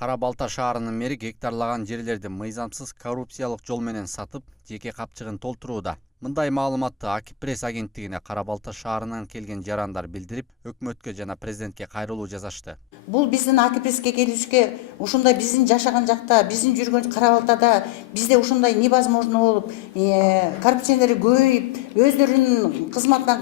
Кара Балта шаарынын мэри гектарлаган жерлерди мыйзамсыз коррупциялык жол менен сатып, жеке капчыгын толтурууда. Мындай маалыматты Акипресс агенттигине Кара Балта шаарынан келген жарандар билдирип, өкмөткө жана президентке кайрылуу жасашты. Бул биздин Акипресске келишке ушундай биздин жашаган жакта, биздин жүргөн Кара Балтада бизде ушундай невозможно болуп, коррупционер көбөйүп, өздөрүнүн кызматынан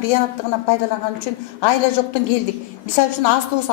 кыянаттыгынан пайдаланган үчүн айла жоктон келдик. Мисалы үчүн астыбыз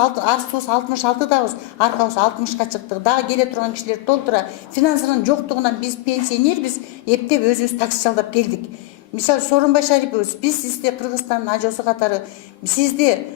66дабыз, аркабыз 60ка чыктык. Дагы келе турган кишилер толтура. Финансынын жоктугунан биз пенсионербиз, эптеп өзүбүз такси жалдап келдик. Мисалы Сооронбай Шарипович, биз сизди Кыргызстандын ажоосу катары, сизди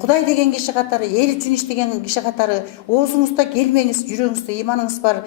Кудай деген киши катары, эл үчүн иштеген киши катары оозуңузда келмеңиз, жүрөгүңүздө иманыңыз бар.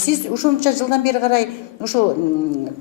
Сиз ушунча жылдан бери карай ушу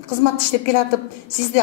кызматты иштеп келатып, сизди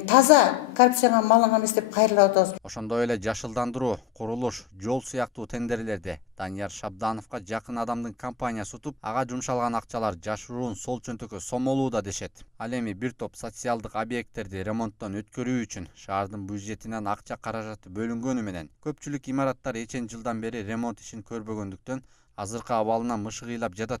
таза коррупцияга малынган эмес деп кайрылып атабыз. Ошондой эле жашылдандыруу, курулуш, жол сыяктуу тендерлерде Данияр Шабдановго жакын адамдын компаниясы утуп, ага жумшалган акчалар жашыруун сол чөнтөккө сомолууда дешет. Ал эми бир топ социалдык объекттерди ремонттон өткөрүү үчүн шаардын бюджетинен акча каражаты бөлүнгөнү менен көпчүлүк имараттар эчен жылдан бери ремонт ишин көрбөгөндүктөн азыркы абалына мышыгыйлап жатат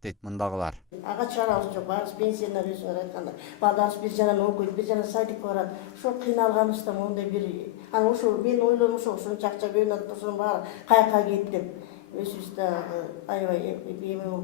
дейт мындагылар. Ага чарабыз жок, баарыбыз пенсионер өзүңөр айткандай. Балдарыбыз бир жагынан окуйт, бир жагынан садикке барат. Ошо кыйналганыбызда мондай бир анан ошо мен ойлойм ошончо акча бөлүнөт, ошонун баары каяка кетти деп. Өзүбүз дагы аябай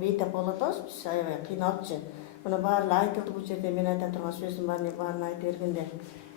бейтап болуп атабыз, биз аябай кыйналыпчы. Мына баары эле айтылды бул жерде, мен айта турган сөзүм баарын айтып бергенде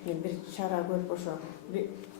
мен бир чара көрүп ошо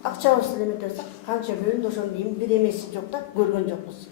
акчабызды эметебиз, канча бөлүндү ошонун бир эмеси жок да, көргөн жокпуз.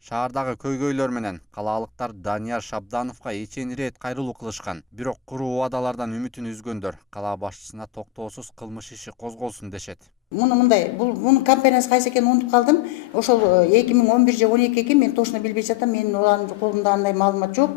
Шаардагы көйгөйлөр менен калаалыктар Данияр Шабдановго эчен ирет кайрылуу кылышкан. Бирок куруу убадалардан үмүтүн үзгөндөр калаа башчысына токтоосуз кылмыш иши козголсун дешет. Мунун компаниясы кайсы экенин унутуп калдым. Ошол 2011 же 12 экен, мен точно билбей жатам. Менин улардын колумда андай маалымат жок.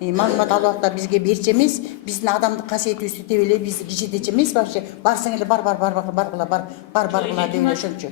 Маалымат ал убакта бизге берчү эмес. Биздин адамдык касиетибизди деп эле биз кичитечи эмес вообще. Барсаң эле бар деп эле ошончо.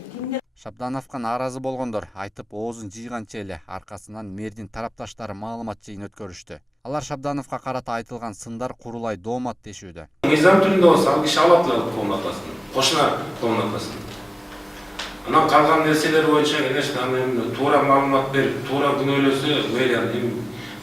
Шабдановго нааразы болгондор айтып оозун жыйганча эле аркасынан мэрдин тарапташтары маалымат жыйын өткөрүштү. Алар Шабдановго карата айтылган сындар курулай доомат дешүүдө. Мыйзам түрүндө болсо ал киши алат эле комнатасын, кошуна комнатасын. Анан калган нерселер боюнча, конечно, туура маалымат берип, туура күнөөлөсө мэрия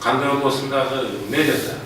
кандай болбосун дагы мэрияда.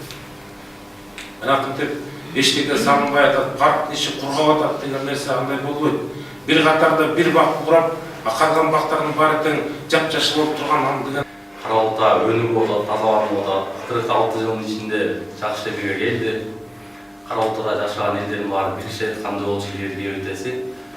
Мынтип эчтеке салынбай атат, парктын иши кургап атат деген нерсе андай болбойт. Bir катарда bir бак курап, калган бактардын баары тең жапжашыл болуп турган деген. Кара Балта өнүгүп атат, тазаланып атат. 46 жылдын ичинде жакшы жерге келди. Кара Балтада жашаган элдердин баары билишет кандай болчу кебитеси,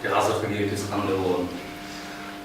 азыркы кебитеси кандай болгонун.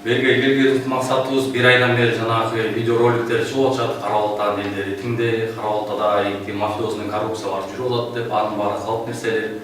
Берге келген максатыбыз бир айдан бери жанагы видеороликтер чыгып атат. Кара Балтанын элдери тиңде, Кара Балтада мафиозный коррупция бар жүрүп атат деп, анын баары калп нерселер.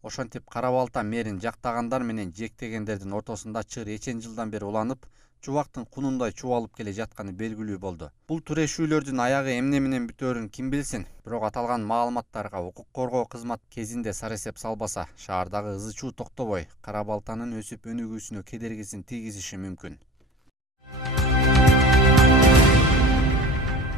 Ошентип Кара Балта мэрин жактагандар менен жектегендердин ортосунда чыр эчен жылдан бери уланып, чубактын кунундай чубалып келе жатканы белгилүү болду. Бул турешүүлөрдүн аягы эмне менен бүтөөрүн ким билсин, бирок аталган маалыматтарга укук коргоо кызмат кезинде саресеп салбаса, шаардагы ызы чуу токтобой, Кара Балтанын өсүп өнүгүүсүнө кедергисин тийгизиши мүмкүн.